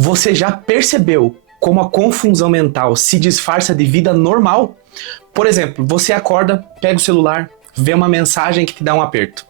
Você já percebeu como a confusão mental se disfarça de vida normal? Por exemplo, você acorda, pega o celular, vê uma mensagem que te dá um aperto.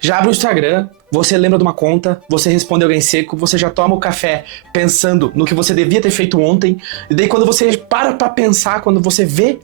Já abre o Instagram, você lembra de uma conta, você responde alguém seco, você já toma o café pensando no que você devia ter feito ontem, e daí quando você para pra pensar, quando você vê,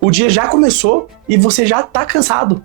o dia já começou e você já tá cansado.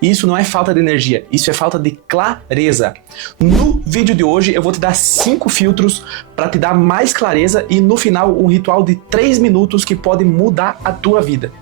Isso não é falta de energia, isso é falta de clareza. No vídeo de hoje eu vou te dar 5 filtros para te dar mais clareza e no final um ritual de 3 minutos que pode mudar a tua vida.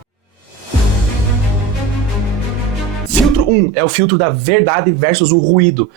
Filtro 1 é o filtro da verdade versus o ruído.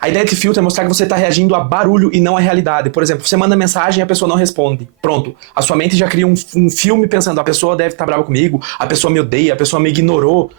A ideia desse filtro é mostrar que você está reagindo a barulho e não à realidade. Por exemplo, você manda mensagem e a pessoa não responde. Pronto, a sua mente já cria um filme pensando, a pessoa deve estar brava comigo, a pessoa me odeia, a pessoa me ignorou.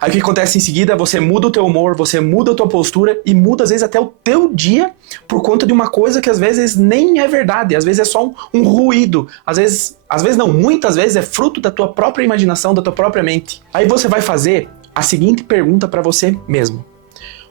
Aí o que acontece em seguida? Você muda o teu humor, você muda a tua postura e muda às vezes até o teu dia por conta de uma coisa que às vezes nem é verdade, às vezes é só um ruído, às vezes não, muitas vezes é fruto da tua própria imaginação, da tua própria mente. Aí você vai fazer a seguinte pergunta para você mesmo: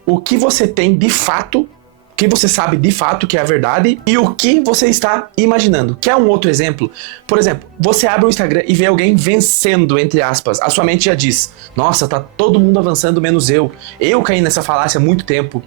o que você tem de fato, o que você sabe de fato que é a verdade e o que você está imaginando? Quer um outro exemplo? Por exemplo, você abre o Instagram e vê alguém vencendo, entre aspas. A sua mente já diz, nossa, tá todo mundo avançando menos eu. Eu caí nessa falácia há muito tempo.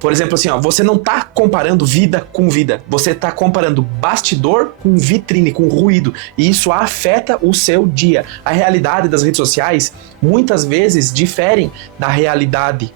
Por exemplo, assim, ó, você não tá comparando vida com vida. Você tá comparando bastidor com vitrine, com ruído. E isso afeta o seu dia. A realidade das redes sociais muitas vezes diferem da realidade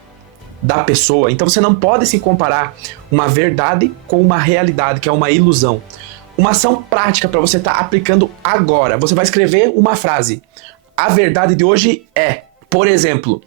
da pessoa. Então você não pode se comparar uma verdade com uma realidade, que é uma ilusão. Uma ação prática para você estar aplicando agora. Você vai escrever uma frase. A verdade de hoje é, por exemplo,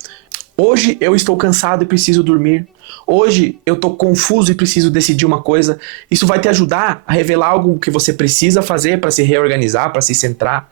hoje eu estou cansado e preciso dormir. Hoje eu estou confuso e preciso decidir uma coisa. Isso vai te ajudar a revelar algo que você precisa fazer para se reorganizar, para se centrar.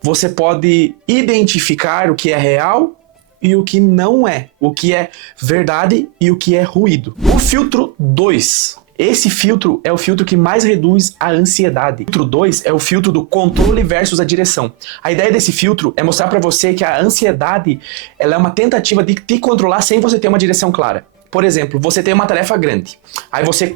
Você pode identificar o que é real e o que não é, o que é verdade e o que é ruído. O filtro 2. Esse filtro é o filtro que mais reduz a ansiedade. O filtro 2 é o filtro do controle versus a direção. A ideia desse filtro é mostrar para você que a ansiedade ela é uma tentativa de te controlar sem você ter uma direção clara. Por exemplo, você tem uma tarefa grande, aí você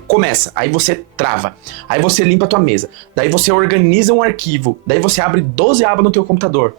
começa, aí você trava, aí você limpa a tua mesa, daí você organiza um arquivo, daí você abre 12 abas no teu computador.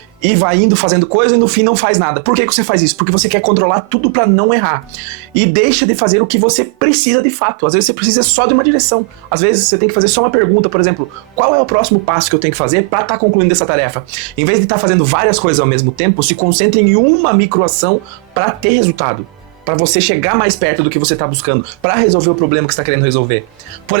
E vai indo fazendo coisa e no fim não faz nada. Por que você faz isso? Porque você quer controlar tudo pra não errar. E deixa de fazer o que você precisa de fato. Às vezes você precisa só de uma direção. Às vezes você tem que fazer só uma pergunta, por exemplo, qual é o próximo passo que eu tenho que fazer pra estar concluindo essa tarefa? Em vez de estar fazendo várias coisas ao mesmo tempo, se concentre em uma microação pra ter resultado. Para você chegar mais perto do que você está buscando, para resolver o problema que você está querendo resolver. Por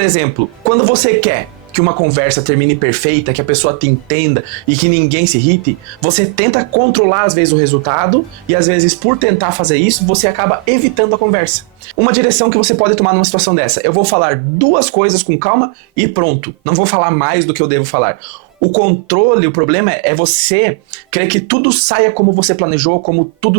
exemplo, quando você quer que uma conversa termine perfeita, que a pessoa te entenda e que ninguém se irrite, você tenta controlar às vezes o resultado e às vezes por tentar fazer isso, você acaba evitando a conversa. Uma direção que você pode tomar numa situação dessa: eu vou falar 2 coisas com calma e pronto. Não vou falar mais do que eu devo falar. O controle, o problema é você querer que tudo saia como você planejou, como tudo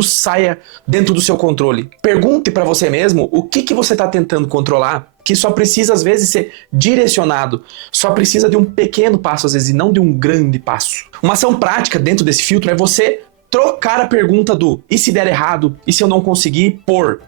saia dentro do seu controle. Pergunte para você mesmo o que você está tentando controlar, que só precisa às vezes ser direcionado, só precisa de um pequeno passo às vezes e não de um grande passo. Uma ação prática dentro desse filtro é você trocar a pergunta do e se der errado, e se eu não conseguir, por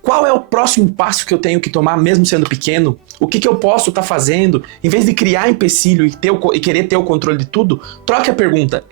qual é o próximo passo que eu tenho que tomar, mesmo sendo pequeno? O que eu posso estar fazendo? Em vez de criar empecilho e querer ter o controle de tudo, troque a pergunta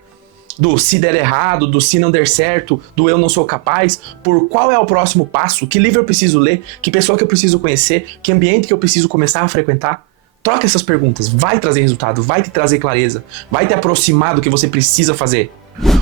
do se der errado, do se não der certo, do eu não sou capaz, por qual é o próximo passo, que livro eu preciso ler, que pessoa que eu preciso conhecer, que ambiente que eu preciso começar a frequentar. Troca essas perguntas, vai trazer resultado, vai te trazer clareza, vai te aproximar do que você precisa fazer.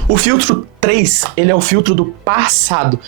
O filtro 3, ele é o filtro do passado.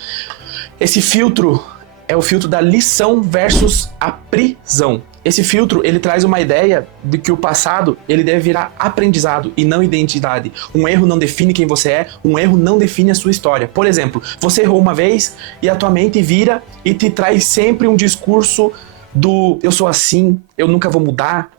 Esse filtro é o filtro da lição versus a prisão. Esse filtro, ele traz uma ideia de que o passado, ele deve virar aprendizado e não identidade. Um erro não define quem você é, um erro não define a sua história. Por exemplo, você errou uma vez e a tua mente vira e te traz sempre um discurso do eu sou assim, eu nunca vou mudar.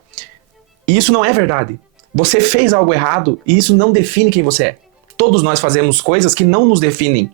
E isso não é verdade. Você fez algo errado e isso não define quem você é. Todos nós fazemos coisas que não nos definem.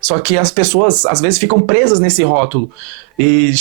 Só que as pessoas, às vezes, ficam presas nesse rótulo e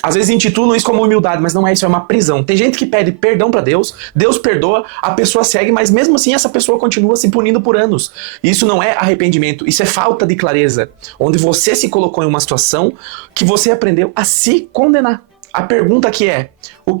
às vezes intitulam isso como humildade, mas não é isso, é uma prisão. Tem gente que pede perdão pra Deus, Deus perdoa, a pessoa segue, mas mesmo assim essa pessoa continua se punindo por anos. Isso não é arrependimento, isso é falta de clareza, onde você se colocou em uma situação que você aprendeu a se condenar. A pergunta aqui é, por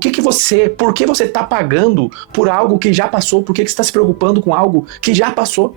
que você está pagando por algo que já passou? Por que você está se preocupando com algo que já passou?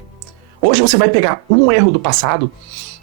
Hoje você vai pegar um erro do passado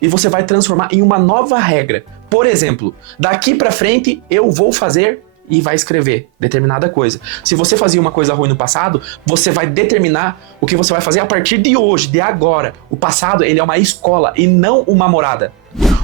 e você vai transformar em uma nova regra. Por exemplo, daqui para frente eu vou fazer e vai escrever determinada coisa. Se você fazia uma coisa ruim no passado, você vai determinar o que você vai fazer a partir de hoje, de agora. O passado, ele é uma escola e não uma morada.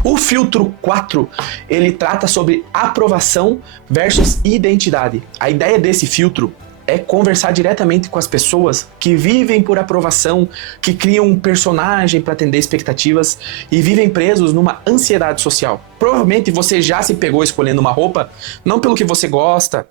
O filtro 4, ele trata sobre aprovação versus identidade. A ideia desse filtro é conversar diretamente com as pessoas que vivem por aprovação, que criam um personagem para atender expectativas e vivem presos numa ansiedade social. Provavelmente você já se pegou escolhendo uma roupa não pelo que você gosta,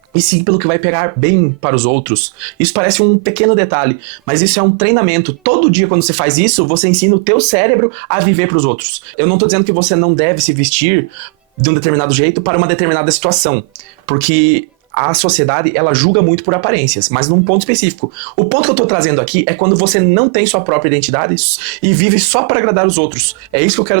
e sim pelo que vai pegar bem para os outros. Isso parece um pequeno detalhe, mas isso é um treinamento. Todo dia quando você faz isso, você ensina o teu cérebro a viver para os outros. Eu não estou dizendo que você não deve se vestir de um determinado jeito para uma determinada situação, porque a sociedade, ela julga muito por aparências, mas num ponto específico. O ponto que eu tô trazendo aqui é quando você não tem sua própria identidade e vive só para agradar os outros. É isso que eu quero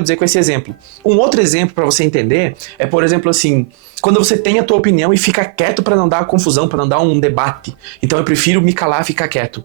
dizer com esse exemplo. Um outro exemplo para você entender é, por exemplo, assim, quando você tem a tua opinião e fica quieto para não dar confusão, para não dar um debate. Então eu prefiro me calar e ficar quieto.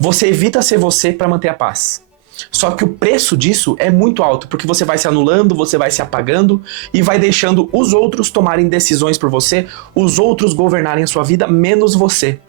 Você evita ser você para manter a paz. Só que o preço disso é muito alto, porque você vai se anulando, você vai se apagando e vai deixando os outros tomarem decisões por você, os outros governarem a sua vida, menos você.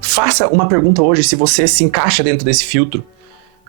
Faça uma pergunta hoje se você se encaixa dentro desse filtro.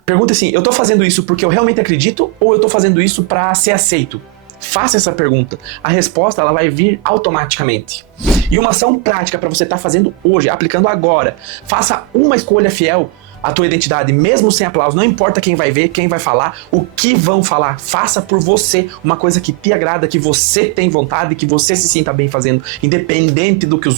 Pergunta assim, eu tô fazendo isso porque eu realmente acredito ou eu tô fazendo isso para ser aceito? Faça essa pergunta. A resposta, ela vai vir automaticamente. E uma ação prática para você estar fazendo hoje, aplicando agora. Faça uma escolha fiel a tua identidade, mesmo sem aplauso, não importa quem vai ver, quem vai falar, o que vão falar, faça por você uma coisa que te agrada, que você tem vontade, que você se sinta bem fazendo, independente do que os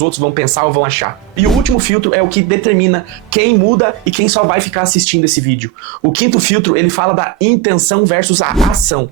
outros vão pensar ou vão achar. E o último filtro é o que determina quem muda e quem só vai ficar assistindo esse vídeo. O quinto filtro, ele fala da intenção versus a ação.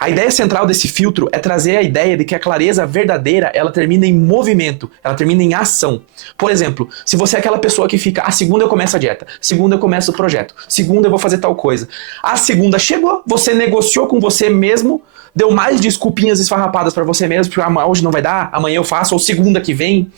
A ideia central desse filtro é trazer a ideia de que a clareza verdadeira, ela termina em movimento, ela termina em ação. Por exemplo, se você é aquela pessoa que fica, segunda eu começo a dieta, segunda eu começo o projeto, segunda eu vou fazer tal coisa. A segunda chegou, você negociou com você mesmo, deu mais desculpinhas esfarrapadas para você mesmo, porque hoje não vai dar, amanhã eu faço, ou segunda que vem.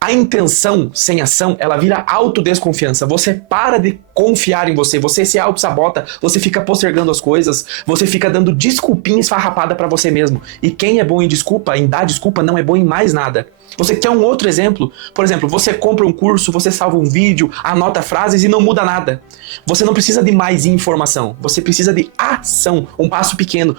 A intenção sem ação, ela vira autodesconfiança. Você para de confiar em você, você se auto-sabota, você fica postergando as coisas, você fica dando desculpinha esfarrapada pra você mesmo. E quem é bom em desculpa, em dar desculpa, não é bom em mais nada. Você quer um outro exemplo? Por exemplo, você compra um curso, você salva um vídeo, anota frases e não muda nada. Você não precisa de mais informação, você precisa de ação, um passo pequeno.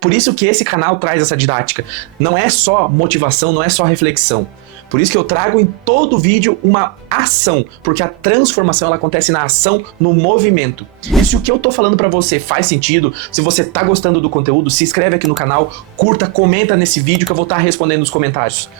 Por isso que esse canal traz essa didática. Não é só motivação, não é só reflexão. Por isso que eu trago em todo vídeo uma ação, porque a transformação ela acontece na ação, no movimento. E se o que eu tô falando pra você faz sentido, se você tá gostando do conteúdo, se inscreve aqui no canal, curta, comenta nesse vídeo que eu vou estar respondendo nos comentários.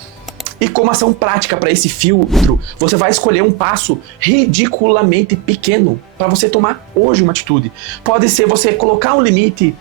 E como ação prática para esse filtro, você vai escolher um passo ridiculamente pequeno para você tomar hoje uma atitude. Pode ser você colocar um limite,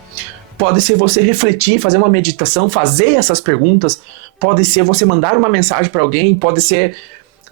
pode ser você refletir, fazer uma meditação, fazer essas perguntas, pode ser você mandar uma mensagem para alguém, pode ser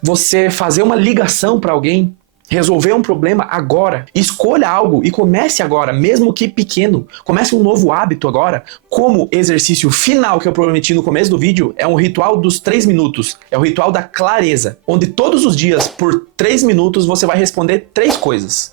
você fazer uma ligação para alguém, resolver um problema agora. Escolha algo e comece agora, mesmo que pequeno. Comece um novo hábito agora. Como exercício final que eu prometi no começo do vídeo, é um ritual dos 3 minutos. É o ritual da clareza, onde todos os dias, por 3 minutos, você vai responder 3 coisas.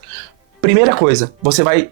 Primeira coisa, você vai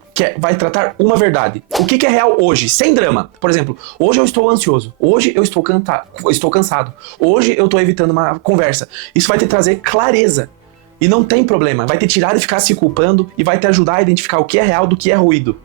tratar uma verdade. O que é real hoje? Sem drama. Por exemplo, hoje eu estou ansioso. Hoje eu estou cansado. Hoje eu estou evitando uma conversa. Isso vai te trazer clareza. E não tem problema. Vai te tirar de ficar se culpando e vai te ajudar a identificar o que é real do que é ruído.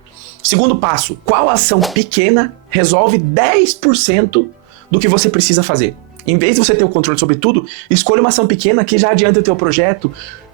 Segundo passo, qual ação pequena resolve 10% do que você precisa fazer? Em vez de você ter o controle sobre tudo, escolha uma ação pequena que já adianta o teu projeto.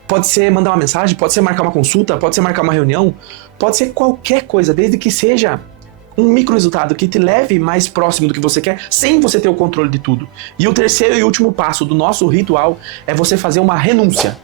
Pode ser mandar uma mensagem, pode ser marcar uma consulta, pode ser marcar uma reunião, pode ser qualquer coisa, desde que seja um micro resultado que te leve mais próximo do que você quer, sem você ter o controle de tudo. E o terceiro e último passo do nosso ritual é você fazer uma renúncia.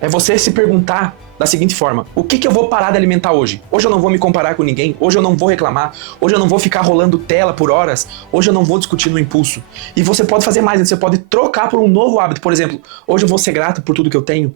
É você se perguntar da seguinte forma: o que eu vou parar de alimentar hoje? Hoje eu não vou me comparar com ninguém, hoje eu não vou reclamar, hoje eu não vou ficar rolando tela por horas, hoje eu não vou discutir no impulso. E você pode fazer mais, você pode trocar por um novo hábito. Por exemplo, hoje eu vou ser grato por tudo que eu tenho,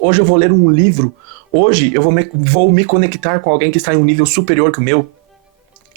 hoje eu vou ler um livro, hoje eu vou me conectar com alguém que está em um nível superior que o meu.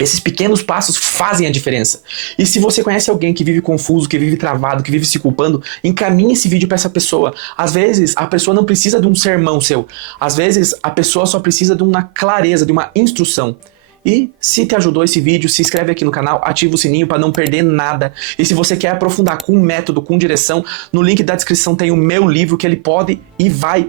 Esses pequenos passos fazem a diferença. E se você conhece alguém que vive confuso, que vive travado, que vive se culpando, encaminhe esse vídeo para essa pessoa. Às vezes, a pessoa não precisa de um sermão seu. Às vezes, a pessoa só precisa de uma clareza, de uma instrução. E se te ajudou esse vídeo, se inscreve aqui no canal, ativa o sininho para não perder nada. E se você quer aprofundar com método, com direção, no link da descrição tem o meu livro que ele pode e vai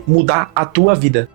mudar a tua vida.